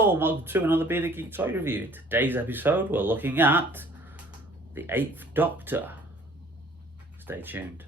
Hello and welcome to another Bearded Geek toy review. Today's episode we're looking at the 8th Doctor. Stay tuned.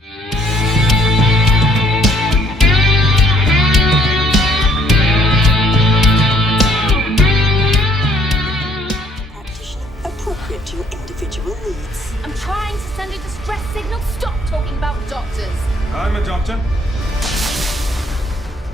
Practitioner appropriate to your individual needs. I'm trying to send a distress signal. Stop talking about doctors. I'm a doctor,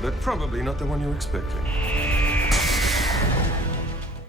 but probably not the one you're expecting.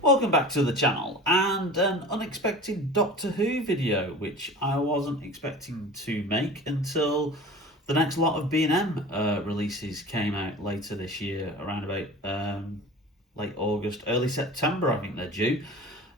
Welcome back to the channel and an unexpected Doctor Who video which I wasn't expecting to make until the next lot of B&M releases came out later this year, around about late August, early September I think they're due.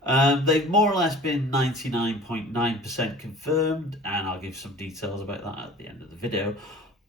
They've more or less been 99.9% confirmed, and I'll give some details about that at the end of the video.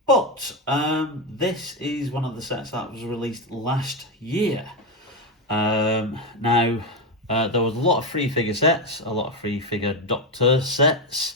But this is one of the sets that was released last year. Now, there was a lot of free figure sets, a lot of free figure Doctor sets.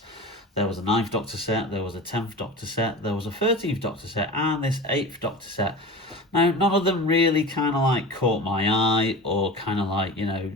There was a 9th Doctor set, there was a 10th Doctor set, there was a 13th Doctor set, and this 8th Doctor set. Now, none of them really kind of like caught my eye, or kind of like, you know,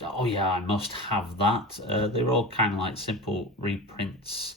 oh yeah, I must have that. They were all kind of like simple repaints,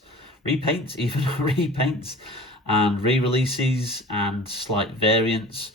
and re-releases and slight variants.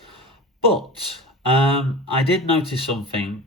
But I did notice something,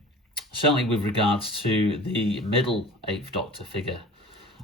certainly with regards to the middle 8th Doctor figure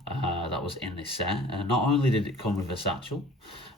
that was in this set. Not only did it come with a satchel,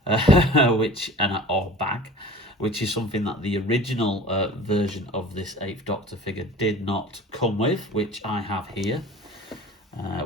or bag, which is something that the original version of this 8th Doctor figure did not come with, which I have here,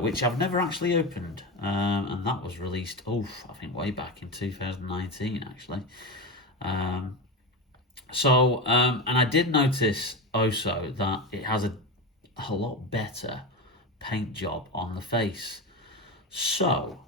which I've never actually opened, and that was released, I think way back in 2019 actually. And I did notice also that it has a lot better paint job on the face. So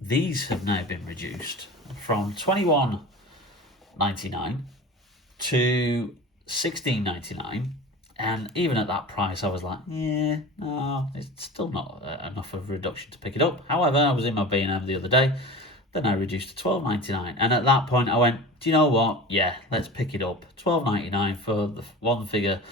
these have now been reduced from $21.99 to $16.99, and even at that price I was like, yeah, no, it's still not enough of a reduction to pick it up. However, I was in my B&M the other day, then I reduced to $12.99, and at that point I went, do you know what, yeah, let's pick it up. $12.99 for the one figure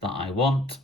that I want,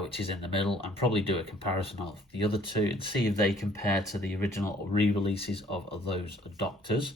which is in the middle, and probably do a comparison of the other two and see if they compare to the original re-releases of those Doctors.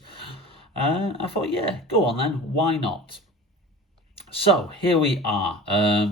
I thought, yeah, go on then, why not? So here we are.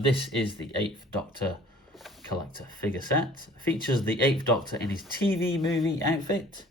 This is the 8th Doctor collector figure set. Features the 8th Doctor in his TV movie outfit,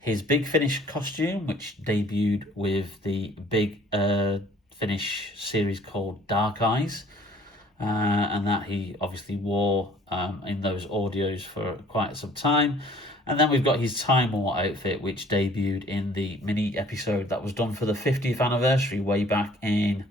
his Big Finish costume, which debuted with the Big Finish series called Dark Eyes, and that he obviously wore in those audios for quite some time. And then we've got his Time War outfit, which debuted in the mini episode that was done for the 50th anniversary way back in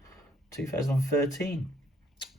2013,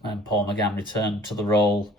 when Paul McGann returned to the role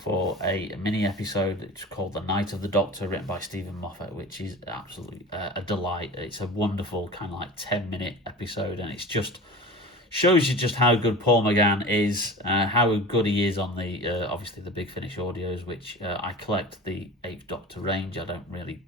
for a mini episode. It's called The Night of the Doctor, written by Stephen Moffat, which is absolutely a delight. It's a wonderful kind of like 10-minute episode, and it's just shows you just how good Paul McGann is, how good he is on the obviously the Big Finish audios, which I collect the 8th Doctor range. I don't really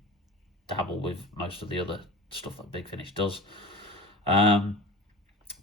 dabble with most of the other stuff that Big Finish does.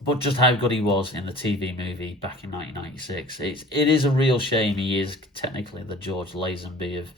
But just how good he was in the TV movie back in 1996. It is a real shame he is technically the George Lazenby of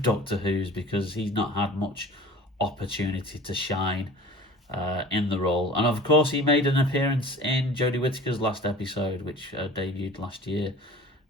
Doctor Who's, because he's not had much opportunity to shine in the role. And of course he made an appearance in Jodie Whittaker's last episode, which debuted last year,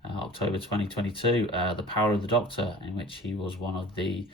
October 2022, The Power of the Doctor, in which he was one of the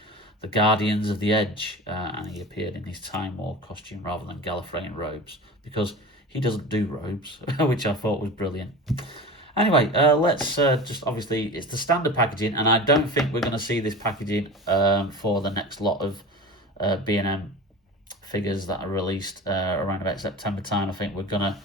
Guardians of the Edge, and he appeared in his Time War costume rather than Gallifreyan robes, because he doesn't do robes, which I thought was brilliant. Anyway, let's just, obviously, it's the standard packaging, and I don't think we're going to see this packaging for the next lot of B&M figures that are released around about September time. I think we're going to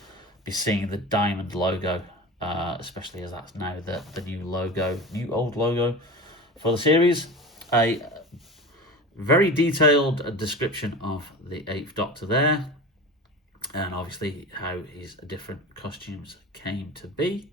be seeing the diamond logo, especially as that's now the new old logo for the series. A very detailed description of the 8th Doctor there, and obviously how his different costumes came to be.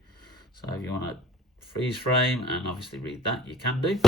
So if you want to freeze frame and obviously read that, you can do.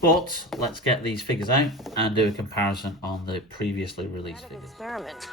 But let's get these figures out and do a comparison on the previously released figures. Experiment.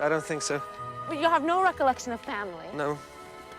I don't think so. But you have no recollection of family. No.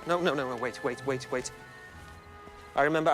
No, wait. I remember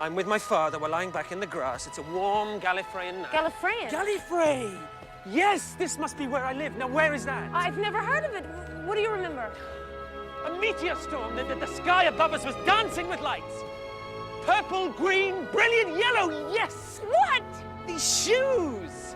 I'm with my father. We're lying back in the grass. It's a warm Gallifreyan night. Gallifreyan? Gallifrey! Yes, this must be where I live. Now, where is that? I've never heard of it. What do you remember? A meteor storm. The sky above us was dancing with lights. Purple, green, brilliant yellow. Yes! What? These shoes!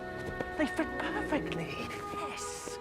They fit perfectly. Yes.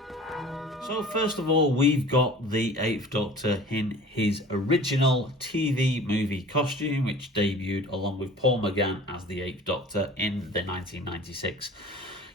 So first of all, we've got the Eighth Doctor in his original TV movie costume, which debuted along with Paul McGann as the Eighth Doctor in the 1996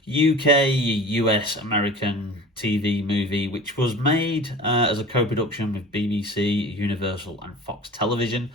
UK, US, American TV movie, which was made as a co-production with BBC, Universal and Fox Television,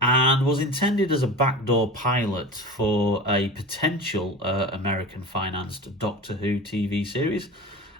and was intended as a backdoor pilot for a potential American-financed Doctor Who TV series.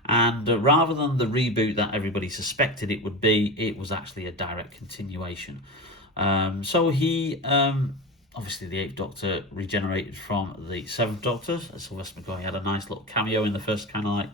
And rather than the reboot that everybody suspected it would be, it was actually a direct continuation. So he, obviously the Eighth Doctor regenerated from the Seventh Doctor. Sylvester McCoy had a nice little cameo in the first kind of like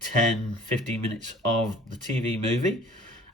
10-15 minutes of the TV movie.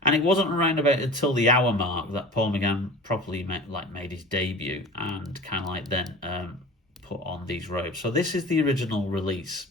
And it wasn't around about until the hour mark that Paul McGann properly made his debut and kind of like then put on these robes. So this is the original release.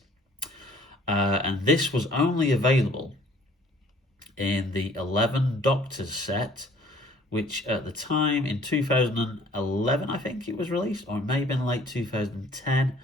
And this was only available in the 11 Doctors set, which at the time in 2011, I think it was released, or it may have been late 2010.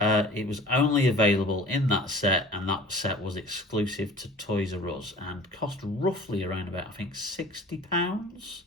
It was only available in that set, and that set was exclusive to Toys R Us and cost roughly around about, I think, £60,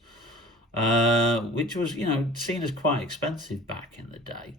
which was, seen as quite expensive back in the day.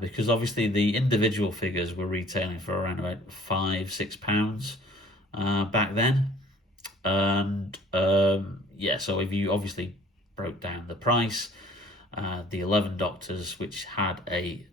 Because obviously the individual figures were retailing for around about £5-6 back then. And so if you obviously broke down the price, the 11 Doctors, which had a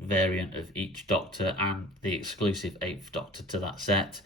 variant of each Doctor and the exclusive 8th Doctor to that set,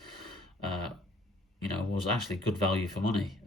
was actually good value for money.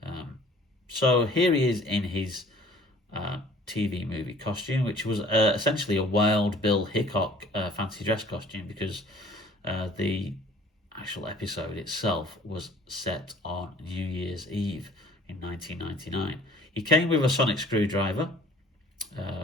So here he is in his TV movie costume, which was essentially a Wild Bill Hickok fancy dress costume, because the actual episode itself was set on New Year's Eve in 1999. He came with a sonic screwdriver,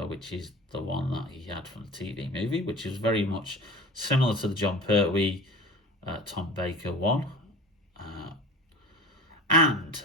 which is the one that he had from the TV movie, which is very much similar to the John Pertwee Tom Baker one. And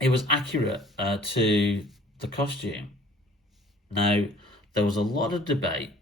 it was accurate to the costume. Now, there was a lot of debate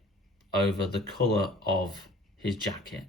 over the colour of his jacket.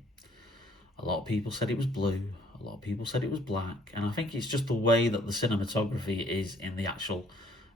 A lot of people said it was blue, a lot of people said it was black, and I think it's just the way that the cinematography is in the actual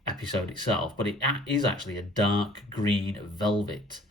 episode itself, but it is actually a dark green velvet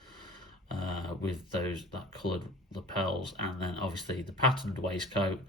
with that coloured lapels, and then obviously the patterned waistcoat,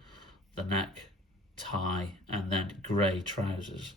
the neck tie, and then grey trousers.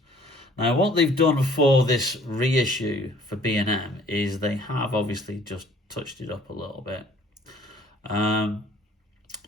Now, what they've done for this reissue for B&M is they have obviously just touched it up a little bit.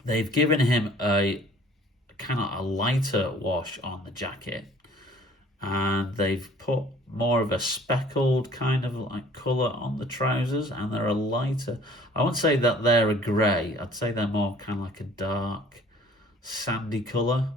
They've given him a kind of a lighter wash on the jacket, and they've put more of a speckled kind of like colour on the trousers, and they're a lighter. I wouldn't say that they're a grey. I'd say they're more kind of like a dark sandy colour.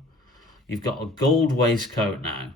You've got a gold waistcoat now,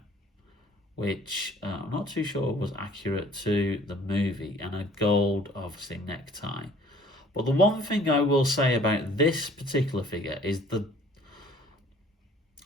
which I'm not too sure was accurate to the movie, and a gold, obviously, necktie. But the one thing I will say about this particular figure is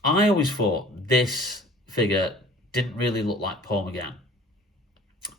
I always thought this figure didn't really look like Paul McGann.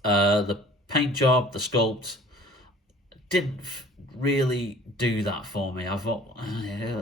The paint job, the sculpt, didn't really do that for me. I thought,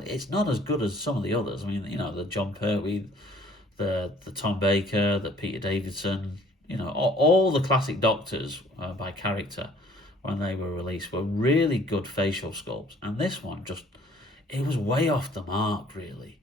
it's not as good as some of the others. I mean, the John Pertwee, the Tom Baker, the Peter Davidson, all the classic Doctors by character when they were released were really good facial sculpts, and this one it was way off the mark, really.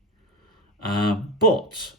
But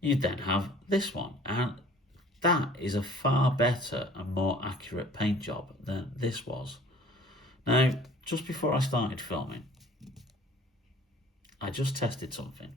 you then have this one, and that is a far better and more accurate paint job than this was. Now, just before I started filming, I just tested something.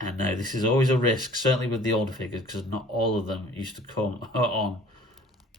And now this is always a risk, certainly with the older figures, because not all of them used to come on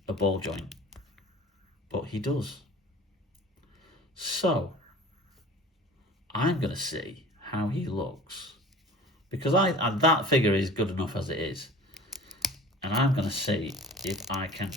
a ball joint. But he does. So, I'm going to see how he looks because that figure is good enough as it is. And I'm going to see if I can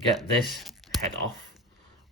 get this head off,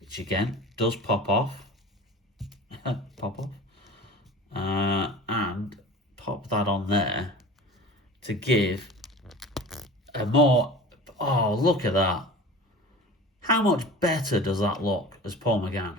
which again does pop off. Pop off. And pop that on there to give a more... Oh, look at that. How much better does that look as Paul McGann?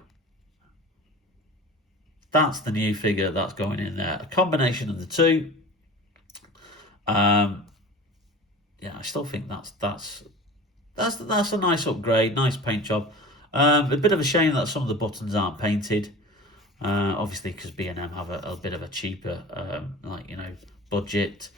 That's the new figure that's going in there. A combination of the two. Yeah, I still think that's a nice upgrade, nice paint job. A bit of a shame that some of the buttons aren't painted. Obviously, because B&M have a bit of a cheaper, budget,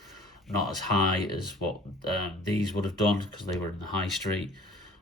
not as high as what these would have done because they were in the high street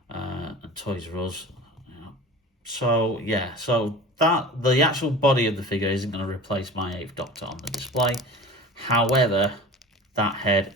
and Toys R Us. So yeah, so that the actual body of the figure isn't going to replace my 8th Doctor on the display. However, that head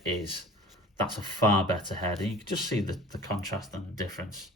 that's a far better head, and you can just see the contrast and the difference.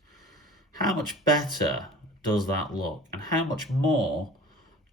How much better does that look, and how much more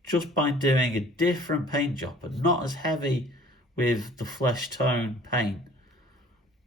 just by doing a different paint job, but not as heavy with the flesh tone paint.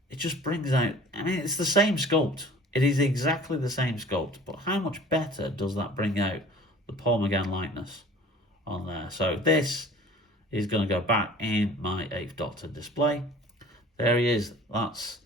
It just brings out, I mean, it's the same sculpt. It is exactly the same sculpt, but how much better does that bring out the Paul McGann likeness on there? So this is going to go back in my 8th Doctor display. There he is. That's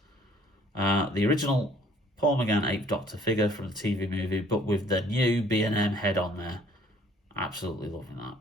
the original Paul McGann 8th Doctor figure from the TV movie, but with the new B&M head on there. Absolutely loving that.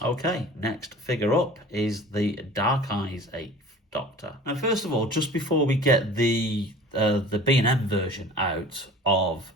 Okay, next figure up is the Dark Eyes 8th Doctor. Now, first of all, just before we get the B&M version out of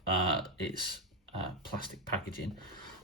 its plastic packaging,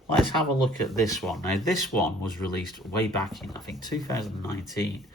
let's have a look at this one. Now, this one was released way back in, I think, 2019,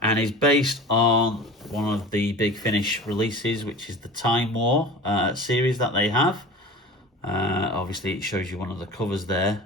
and is based on one of the Big Finish releases, which is the Time War series that they have. Obviously, it shows you one of the covers there.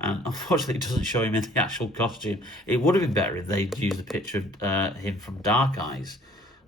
And unfortunately, it doesn't show him in the actual costume. It would have been better if they'd used a picture of him from Dark Eyes,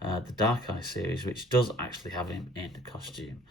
the Dark Eyes series, which does actually have him in the costume.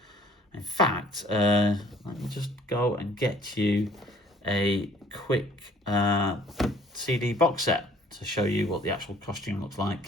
In fact, let me just go and get you a quick CD box set to show you what the actual costume looks like.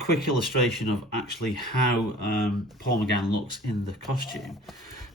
Quick illustration of actually how Paul McGann looks in the costume.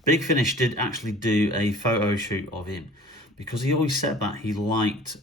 Big Finish did actually do a photo shoot of him because he always said that he liked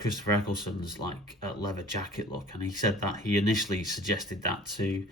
Christopher Eccleston's leather jacket look, and he said that he initially suggested that to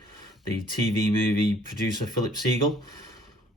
the TV movie producer Philip Siegel,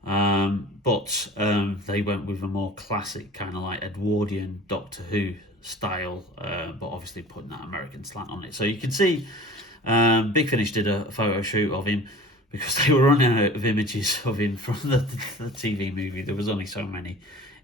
but they went with a more classic kind of like Edwardian Doctor Who style, but obviously putting that American slant on it. So you can see Big Finish did a photo shoot of him because they were running out of images of him from the TV movie. There was only so many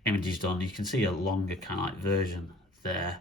images done. You can see a longer kind of like version there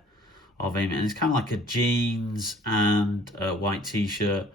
of him, and it's kind of like a jeans and a white t-shirt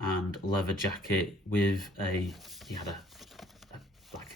and leather jacket with he had a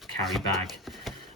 carry bag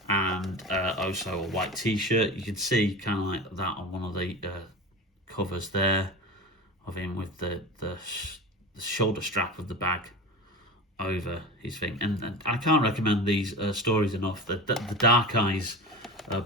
and also a white t-shirt. You can see kind of like that on one of the covers there of him with the shoulder strap of the bag over his thing. And I can't recommend these stories enough. The Dark Eyes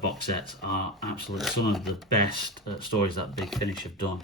box sets are absolutely some of the best stories that Big Finish have done.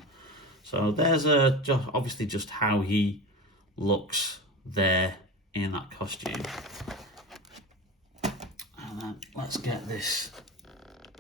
So there's obviously just how he looks there in that costume. And then let's get this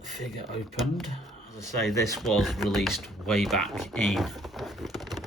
figure opened. As I say, this was released way back in, I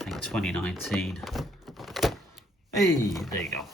think, 2019. Hey, there you go.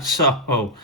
So,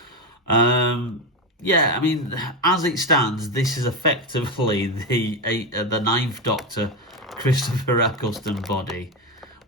yeah, I mean, as it stands, this is effectively the 9th Doctor Christopher Eccleston body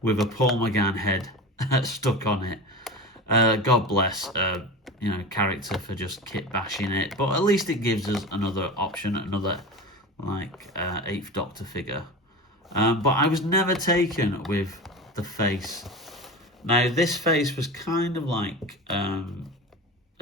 with a Paul McGann head stuck on it. God bless, character for just kit bashing it, but at least it gives us another option, another 8th Doctor figure. But I was never taken with the face. Now, this face was kind of like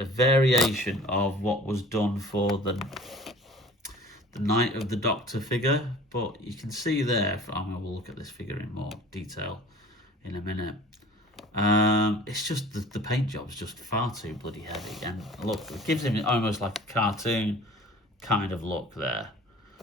a variation of what was done for the Night of the Doctor figure, but you can see there, we'll look at this figure in more detail in a minute. It's just the paint job's just far too bloody heavy, and look, it gives him almost like a cartoon kind of look there.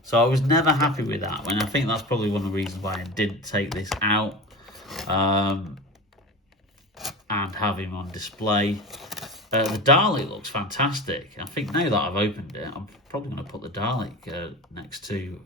So I was never happy with that, and I think that's probably one of the reasons why I didn't take this out and have him on display. The Dalek looks fantastic. I think now that I've opened it, I'm probably going to put the Dalek next to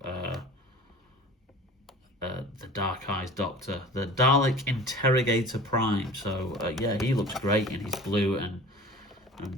the Dark Eyes Doctor, the Dalek Interrogator Prime. So yeah, he looks great in his blue and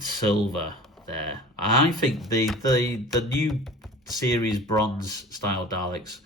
silver there. I think the new series bronze style Daleks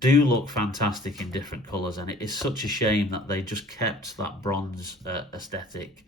do look fantastic in different colours, and it is such a shame that they just kept that bronze aesthetic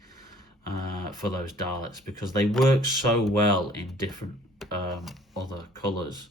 for those Daleks, because they work so well in different other colours.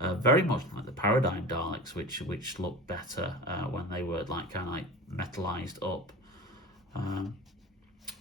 Very much like the Paradigm Daleks, which look better when they were kind of metalized up.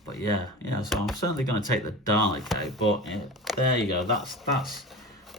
But yeah, so I'm certainly going to take the Dalek out. But there you go. That's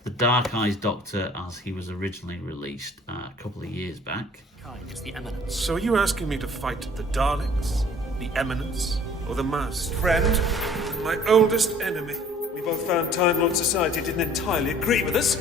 the Dark Eyes Doctor as he was originally released a couple of years back. Kind is the Eminence. So are you asking me to fight the Daleks, the Eminence, or the Mouse? Friend, my oldest enemy. We both found Time Lord Society didn't entirely agree with us,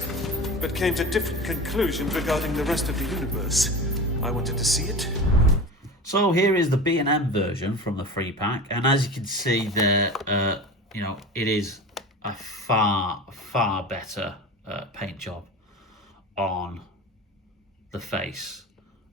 but came to different conclusions regarding the rest of the universe. I wanted to see it. So here is the B&M version from the free pack, and as you can see there, it is a far better paint job on the face,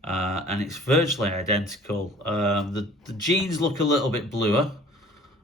and it's virtually identical. The jeans look a little bit bluer,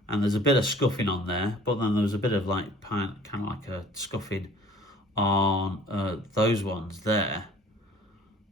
and there's a bit of scuffing on there, but then there's a bit of kind of like a scuffing on those ones there.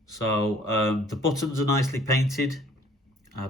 So the buttons are nicely painted,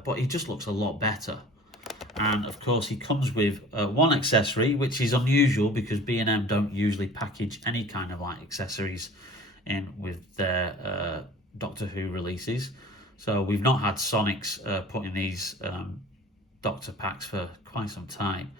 but he just looks a lot better. And of course he comes with one accessory, which is unusual because B&M don't usually package any kind of accessories in with their Doctor Who releases. So we've not had Sonics put in these Doctor packs for quite some time.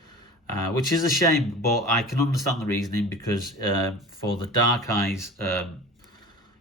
Which is a shame, but I can understand the reasoning, because for the Dark Eyes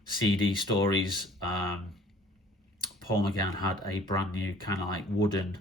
CD stories, Paul McGann had a brand new kind of wooden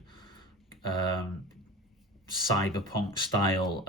cyberpunk style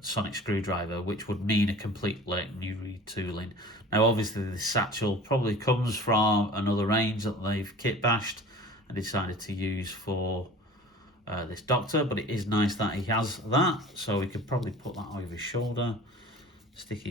sonic screwdriver, which would mean a complete new retooling. Now obviously this satchel probably comes from another range that they've kit bashed and decided to use for this Doctor, but it is nice that he has that, so we could probably put that over his shoulder, stick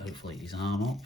hopefully his arm up.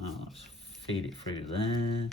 Let's feed it through there,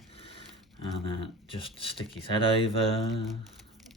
and then just stick his head over.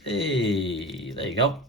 Hey, there you go.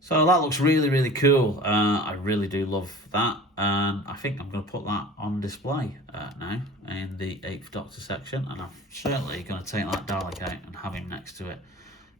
So that looks really cool. I really do love that, and I think I'm going to put that on display now in the 8th Doctor section, and I'm certainly going to take that Dalek out and have him next to it.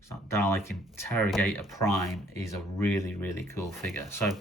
So that Dalek Interrogator Prime is a really cool figure. So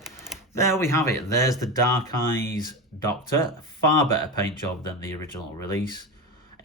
there we have it. There's the Dark Eyes Doctor. Far better paint job than the original release.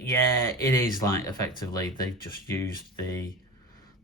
Yeah, it is effectively they've just used the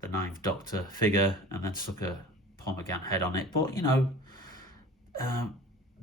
9th Doctor figure and then stuck a Paul McGann head on it, but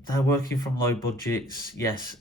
they're working from low budgets. Yes,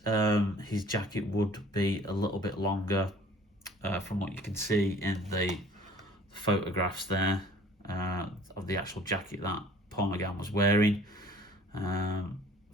his jacket would be a little bit longer from what you can see in the photographs there of the actual jacket that Paul McGann was wearing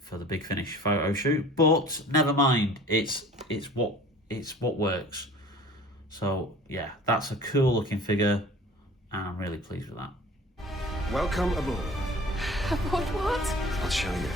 for the Big Finish photo shoot, but never mind, it's what works. So yeah, that's a cool looking figure, and I'm really pleased with that. Welcome aboard. Aboard what? I'll show you.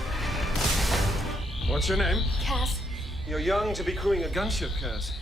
What's your name? Cass. You're young to be crewing a gunship, Cass.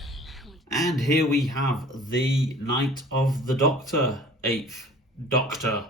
And here we have the Night of the Doctor, 8th Doctor.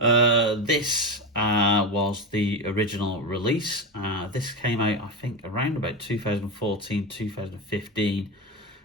This was the original release. This came out, I think, around about 2014, 2015.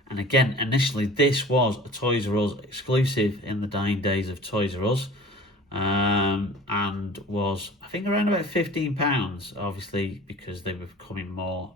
And again, initially, this was a Toys R Us exclusive in the dying days of Toys R Us. And was, I think, around about £15, obviously, because they were becoming more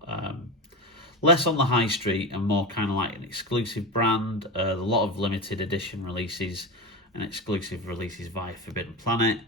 less on the high street and more kind of like an exclusive brand. A lot of limited edition releases and exclusive releases via Forbidden Planet.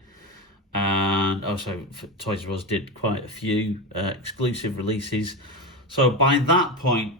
And also Toys R Us did quite a few exclusive releases. So by that point,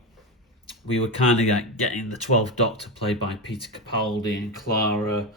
we were kind of getting the 12th Doctor, played by Peter Capaldi and Clara,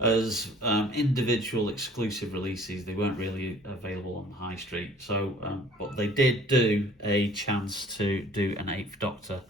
as individual exclusive releases. They weren't really available on the high street. So, but they did do a chance to do an 8th Doctor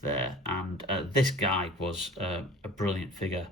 there, and this guy was a brilliant figure,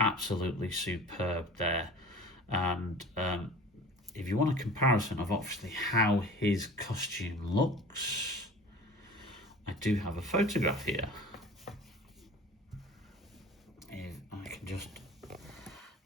absolutely superb there. And if you want a comparison of obviously how his costume looks, I do have a photograph here. If I can just...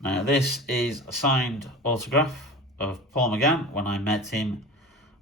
Now this is a signed autograph of Paul McGann when I met him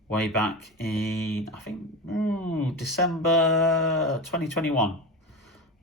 way back in, I think, December 2021.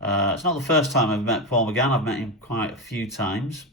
It's not the first time I've met Paul McGann. I've met him quite a few times.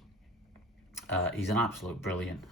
He's an absolute brilliant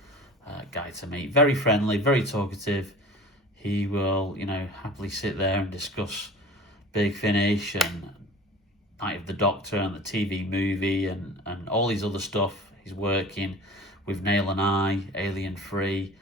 guy to meet. Very friendly, very talkative. He will, happily sit there and discuss Big Finish and Night of the Doctor and the TV movie and all these other stuff. He's working with Nail and I, Alien Free.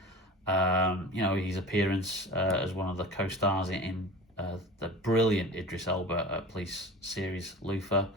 His appearance as one of the co-stars in the brilliant Idris Elba police series Luther,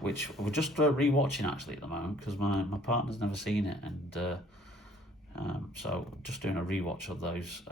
which we're just rewatching actually at the moment because my partner's never seen it, and so just doing a rewatch of those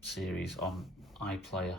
series on iPlayer.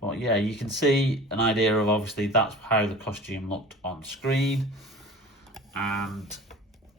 But yeah, you can see an idea of obviously that's how the costume looked on screen, and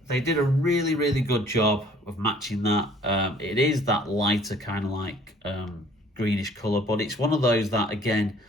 they did a really, really good job of matching that. It is that lighter kind of like greenish colour, but it's one of those that, again,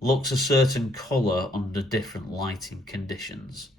looks a certain colour under different lighting conditions.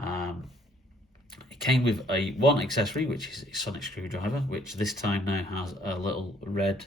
It came with one accessory, which is a sonic screwdriver, which this time now has a little red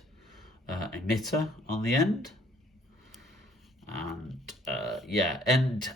emitter on the end. And and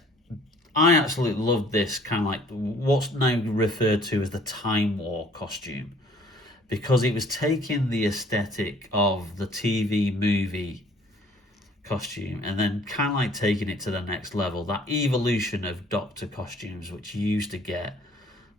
I absolutely loved this kind of like what's now referred to as the Time War costume, because it was taking the aesthetic of the TV movie costume and then kind of like taking it to the next level. That evolution of Doctor costumes, which you used to get,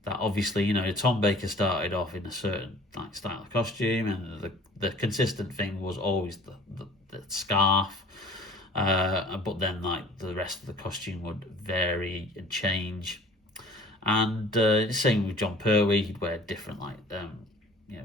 that obviously, Tom Baker started off in a certain like style of costume, and the consistent thing was always the scarf. But then like the rest of the costume would vary and change, and same with John Pertwee. He'd wear different like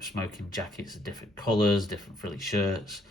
smoking jackets of different colours, different frilly shirts.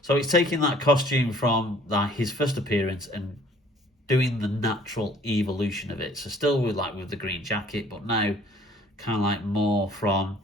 So he's taking that costume from his first appearance and doing the natural evolution of it. So still with the green jacket, but now kind of like more from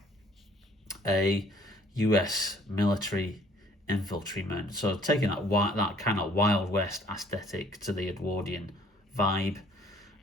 a US military infantryman. So taking that kind of Wild West aesthetic to the Edwardian vibe,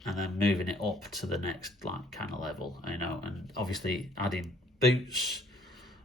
and then moving it up to the next kind of level, and obviously adding boots,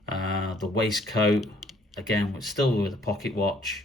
the waistcoat, again still with a pocket watch,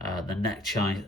the necktie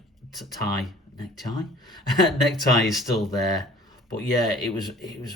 is still there, but yeah, it was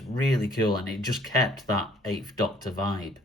really cool, and it just kept that 8th Doctor vibe.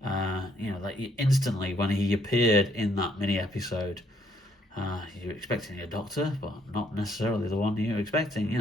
That instantly when he appeared in that mini episode, you're expecting a Doctor, but not necessarily the one you're expecting.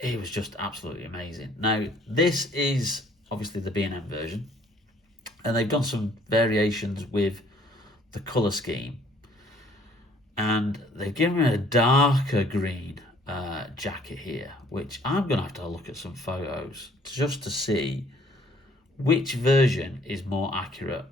It was just absolutely amazing. Now this is obviously the B&M version, and they've done some variations with the colour scheme, and they've given me a darker green jacket here, which I'm gonna have to look at some photos just to see which version is more accurate.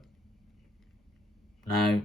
Now,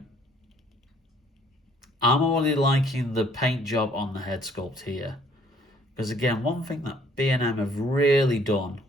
I'm already liking the paint job on the head sculpt here, because again, one thing that B&M have really done,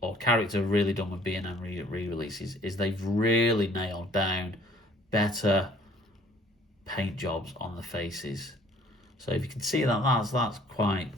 or character have really done with B&M re-releases, is they've really nailed down better paint jobs on the faces. So if you can see that's quite,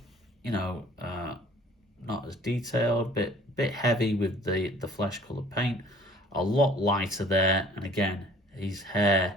not as detailed, bit heavy with the flesh colored paint, a lot lighter there, and again his hair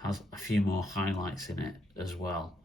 has a few more highlights in it as well,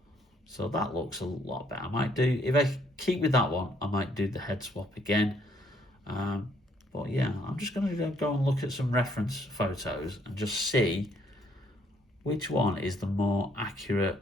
so that looks a lot better. I might do, if I keep with that one, I might do the head swap again, but yeah, I'm just going to go and look at some reference photos and just see which one is the more accurate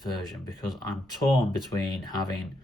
version, because I'm torn between having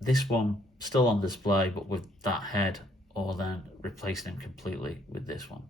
this one still on display but with that head, or then replacing him completely with this one.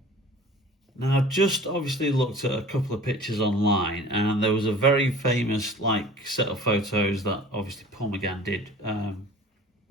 Now, I've just obviously looked at a couple of pictures online, and there was a very famous set of photos that obviously Paul McGann did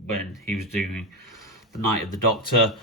when he was doing the Night of the Doctor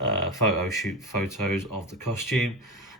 photo shoot photos of the costume.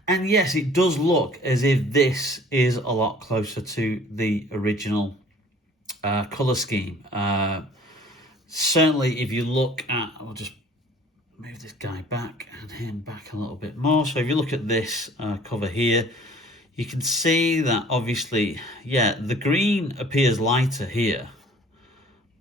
And yes, it does look as if this is a lot closer to the original colour scheme. Certainly, if you look at, I'll just move this guy back and him back a little bit more. So if you look at this cover here, you can see that obviously, yeah, the green appears lighter here,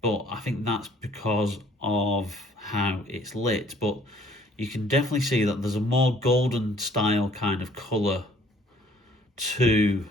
but I think that's because of how it's lit. But you can definitely see that there's a more golden style kind of colour to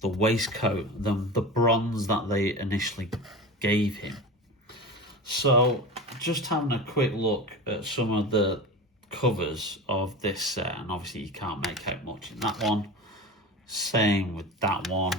the waistcoat than the bronze that they initially gave him. So just having a quick look at some of the covers of this set, and obviously you can't make out much in that one. Same with that one.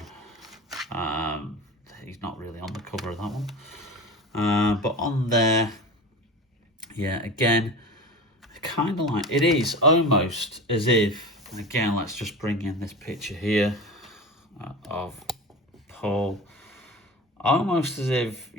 He's not really on the cover of that one. But on there, yeah, again, kind of like, it is almost as if, again, let's just bring in this picture here of Paul. Almost as if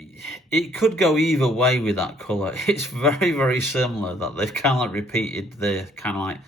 it could go either way with that colour. It's very, very similar, that they've kind of repeated the kind of like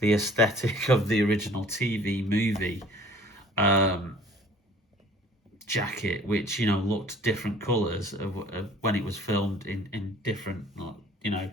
the aesthetic of the original TV movie jacket, which, you know, looked different colours of when it was filmed in different, you know,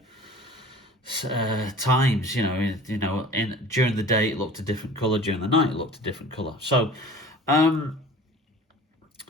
times. During the day it looked a different colour, during the night it looked a different colour. So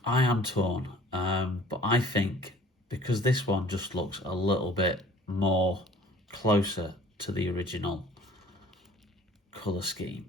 I am torn, but I think because this one just looks a little bit more closer to the original colour scheme,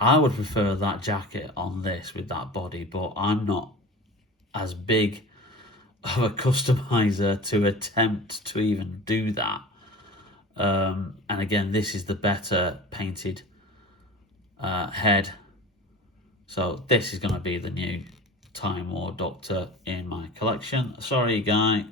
I would prefer that jacket on this with that body, but I'm not as big of a customizer to attempt to even do that. And again, this is the better painted head. So this is going to be the new Time War Doctor in my collection. Sorry, guy,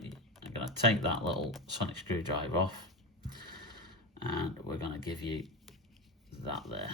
I'm going to take that little sonic screwdriver off, and we're going to give you that there.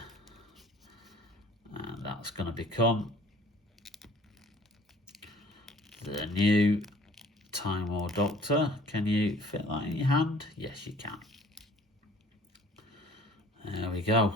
And that's going to become the new Time War Doctor. Can you fit that in your hand? Yes, you can. There we go.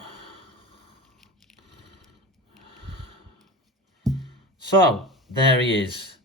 So there he is.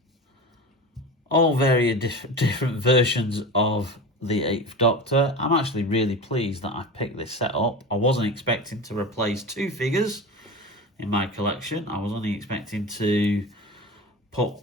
All very different versions of the 8th Doctor. I'm actually really pleased that I picked this set up. I wasn't expecting to replace 2 figures in my collection. I was only expecting to put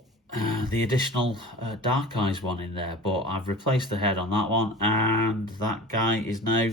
the additional Dark Eyes one in there, but I've replaced the head on that one, and that guy is now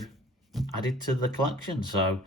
added to the collection. So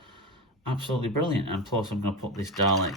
absolutely brilliant. And plus I'm going to put this Dalek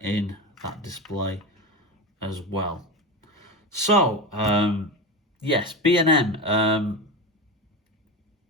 in that display as well. So yes, B&M,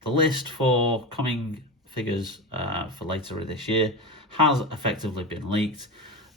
the list for coming figures for later this year has effectively been leaked.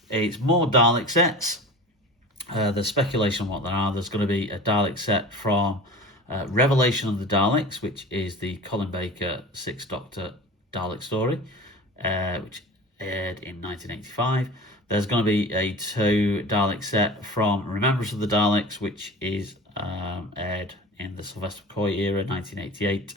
It's more Dalek sets. There's speculation on what there are. There's going to be a Dalek set from Revelation of the Daleks, which is the Colin Baker 6th Doctor Dalek story, which aired in 1985. There's going to be a 2 Dalek set from Remembrance of the Daleks, which is aired in the Sylvester McCoy era, 1988,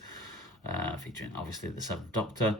featuring obviously the 7th Doctor.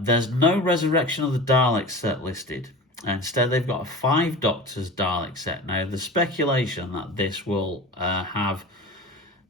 There's no Resurrection of the Daleks set listed. Instead, they've got a 5 Doctors Dalek set. Now, there's speculation that this will have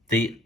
the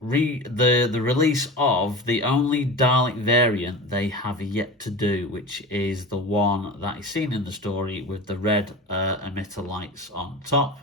release of the only Dalek variant they have yet to do, which is the one that is seen in the story with the red emitter lights on top,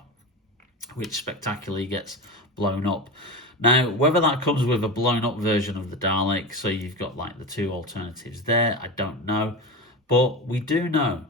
which spectacularly gets blown up. Now, whether that comes with a blown up version of the Dalek, so you've got like the 2 alternatives there, I don't know. But we do know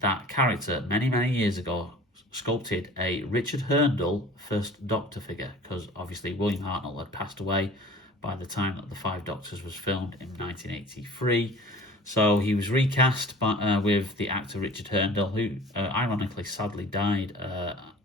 that character many, many years ago sculpted a Richard Herndl 1st Doctor figure, because obviously William Hartnell had passed away by the time that the 5 Doctors was filmed in 1983. So he was recast with the actor Richard Herndon, who ironically sadly died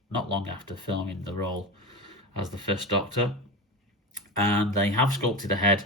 not long after filming the role as the First Doctor. And they have sculpted a head,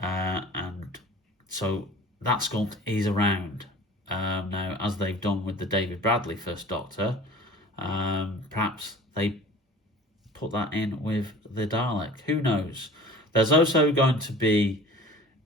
and so that sculpt is around. Now, as they've done with the David Bradley First Doctor, perhaps they put that in with the Dalek. Who knows? There's also going to be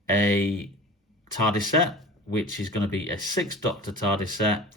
a TARDIS set, which is going to be a Sixth Doctor TARDIS set,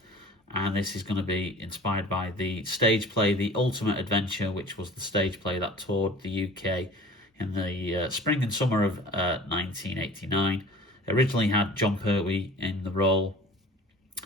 and this is going to be inspired by the stage play The Ultimate Adventure, which was the stage play that toured the UK in the spring and summer of 1989. Originally had John Pertwee in the role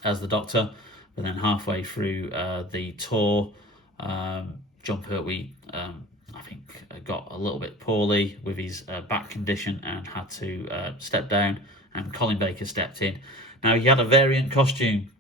as the Doctor, but then halfway through the tour, John Pertwee, I think, got a little bit poorly with his back condition and had to step down, and Colin Baker stepped in. Now, he had a variant costume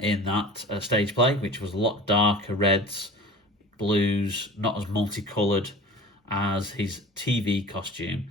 in that stage play, which was a lot darker reds, blues, not as multicoloured as his TV costume.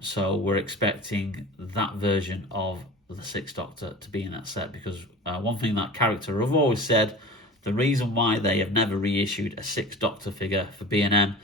So we're expecting that version of the Sixth Doctor to be in that set, because one thing that character have always said, the reason why they have never reissued a Sixth Doctor figure for B&M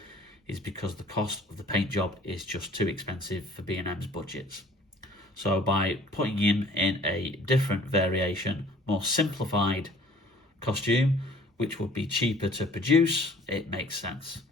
is because the cost of the paint job is just too expensive for B&M's budgets. So by putting him in a different variation, more simplified costume, which would be cheaper to produce, it makes sense.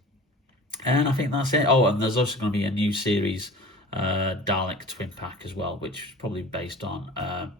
And I think that's it. Oh, and there's also going to be a new series, Dalek Twin Pack as well, which is probably based on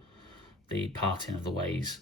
the Parting of the Ways.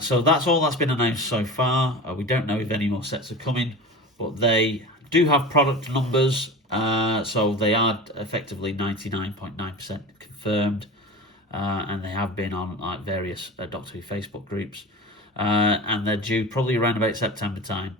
So that's all that's been announced so far. We don't know if any more sets are coming, but they do have product numbers, so they are effectively 99.9% confirmed, and they have been on like various Doctor Who Facebook groups, and they're due probably around about September time.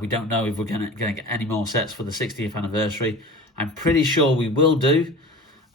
We don't know if we're going to get any more sets for the 60th anniversary. I'm pretty sure we will do.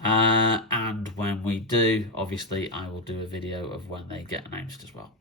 And when we do, obviously, I will do a video of when they get announced as well.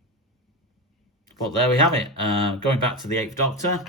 But there we have it. Going back to the 8th Doctor,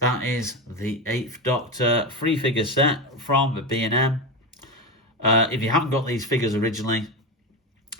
that is the 8th Doctor 3-figure set from B&M. If you haven't got these figures originally,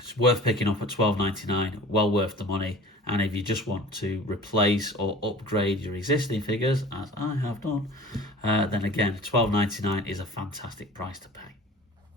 it's worth picking up at $12.99, well worth the money. And if you just want to replace or upgrade your existing figures, as I have done, then again, $12.99 is a fantastic price to pay.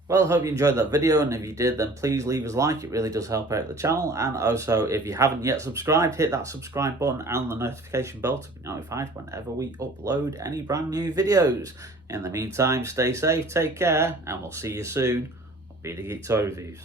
Well, I hope you enjoyed that video, and if you did, then please leave us a like. It really does help out the channel. And also, if you haven't yet subscribed, hit that subscribe button and the notification bell to be notified whenever we upload any brand new videos. In the meantime, stay safe, take care, and we'll see you soon on Bearded Geek Toy Reviews.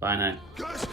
Bye now. Guys!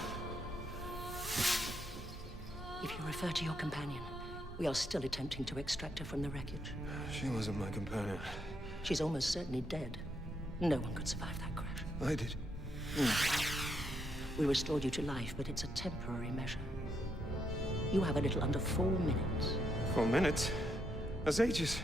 If you refer to your companion, we are still attempting to extract her from the wreckage. She wasn't my companion. She's almost certainly dead. No one could survive that crash. I did. We restored you to life, but it's a temporary measure. You have a little under 4 minutes. 4 minutes? That's ages.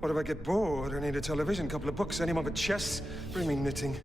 What if I get bored? I need a television, couple of books, anyone but chess? Bring me knitting.